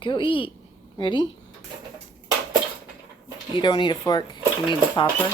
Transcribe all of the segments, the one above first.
Go eat. Ready? You don't need a fork. You need the popper.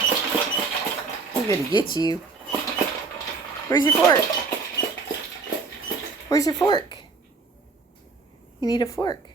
I'm gonna get you. Where's your fork? Where's your fork? You need a fork.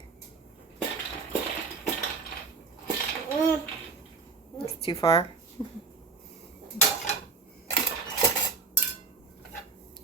It's too far.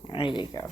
There you go.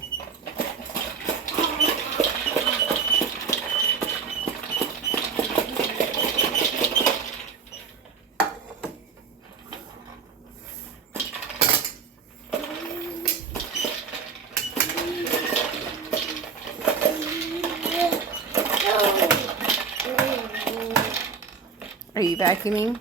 Are you vacuuming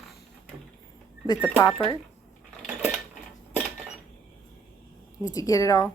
with the popper? Did you get it all?